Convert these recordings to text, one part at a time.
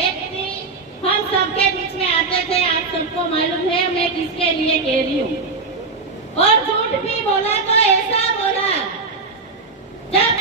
व्यक्ति हम सबके बीच में आते थे, आप सबको मालूम है मैं किसके लिए कह रही हूँ। और झूठ भी बोला तो ऐसा बोला, जब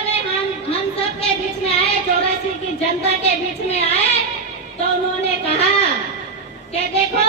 हम सबके बीच में आए, 84 की जनता के बीच में आए, तो उन्होंने कहा कि देखो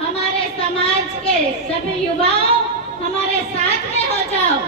हमारे समाज के सभी युवाओं हमारे साथ में हो जाओ,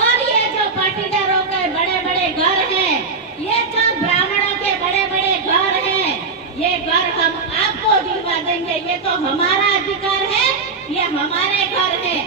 और ये जो पाटीदारों के बड़े बड़े घर हैं, ये जो ब्राह्मणों के बड़े बड़े घर हैं, ये घर हम आपको दिलवा देंगे, ये तो हमारा अधिकार है, ये हमारे घर है।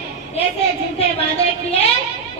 ऐसे झूठे वादे किए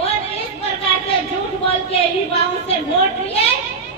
और इस प्रकार से झूठ बोल के युवाओं से वोट लिए,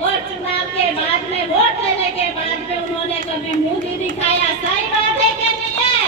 और चुनाव के बाद में वोट लेने के बाद में उन्होंने कभी मुंह नहीं दिखाया। सही बात है कि नहीं है?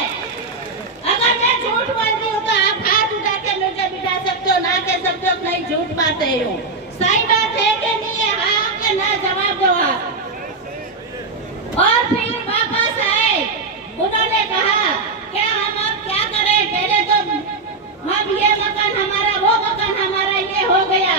अगर मैं झूठ बोलती हूँ तो आप हाथ उठा के मुझे बिठा सकते हो, ना कह सकते हो नहीं झूठ बातें हो। सही बात है कि नहीं है? हाँ के ना जवाब दो आप। और फिर वापस आए, उन्होंने कहा क्या हम अब क्या करें, पहले तो अब ये मकान हमारा, वो मकान हमारा, ये हो गया,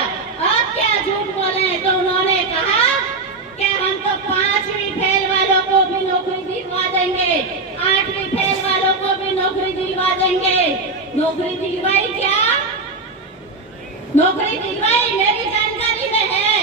अब क्या झूठ बोले। तो उन्होंने कहा कि हम तो 5वीं फेल वालों को भी नौकरी दिलवा देंगे, 8वीं फेल वालों को भी नौकरी दिलवा देंगे। नौकरी दिलवाई क्या? नौकरी दिलवाई, मेरी जानकारी में है।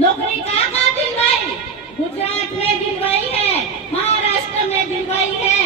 नौकरी कहाँ दिलवाई? गुजरात में दिलवाई है, महाराष्ट्र में दिलवाई है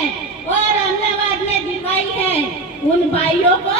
और अहमदाबाद में दिलवाई है। उन भाइयों को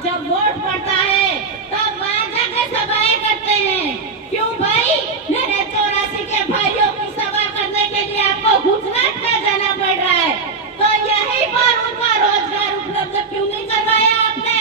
जब वोट पड़ता है तब वहाँ जाके सभाएं करते हैं। क्यों भाई? मेरे 84 के भाइयों की सभा करने के लिए आपको गुजरात में जाना पड़ रहा है, तो यहीं पर उनका रोजगार उपलब्ध क्यों नहीं करवाया आपने?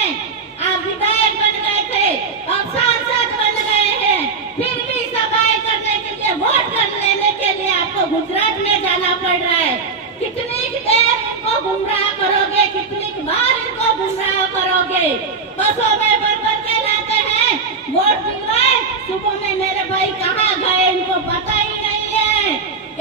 आप विधायक बन गए थे, अब सांसद बन गए हैं, फिर भी सभाएं करने के लिए, वोट कर लेने के लिए आपको गुजरात में जाना पड़ रहा है। कितनी देर इनको गुमराह करोगे, कितनी बार इनको गुमराह करोगे? बसों में भर के लाते हैं, वोट दिलवाए, सुबह में मेरे भाई कहाँ गए इनको पता ही नहीं है।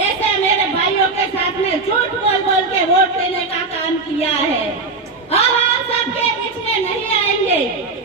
ऐसे मेरे भाइयों के साथ में झूठ बोल बोल के वोट लेने का काम किया है। अब आप सबके बीच में नहीं आएंगे,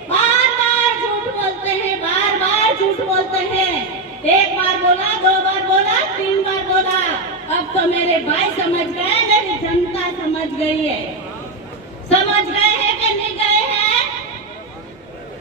बार बार झूठ बोलते हैं, बार बार झूठ बोलते हैं। एक बार बोला, 2 बार बोला, 3 बार बोला, अब तो मेरे भाई समझ गए, मेरी जनता समझ गई है। समझ गए हैं कि नहीं गए हैं?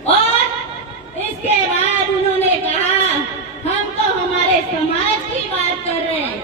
और इसके बाद उन्होंने कहा हम तो हमारे समाज की बात कर रहे हैं।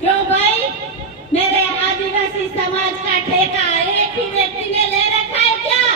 क्यों भाई? मेरे आदिवासी समाज का ठेका एक ही व्यक्ति ने ले रखा है क्या?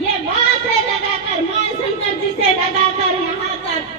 ये वहां से लगाकर, मानशंकर जी से लगाकर यहाँ तक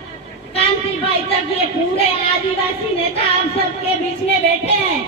कांतिबाई तक, ये पूरे आदिवासी नेता हम सबके बीच में बैठे हैं।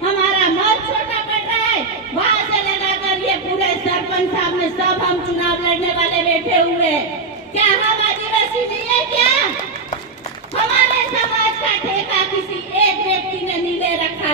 हमारा मत छोटा पड़ रहा है, वहाँ से लगाकर ये पूरे सरपंच साहब में सब हम चुनाव लड़ने वाले बैठे हुए। क्या हम आदिवासी नहीं है क्या? हमारे समाज का ठेका किसी एक व्यक्ति ने नहीं ले रखा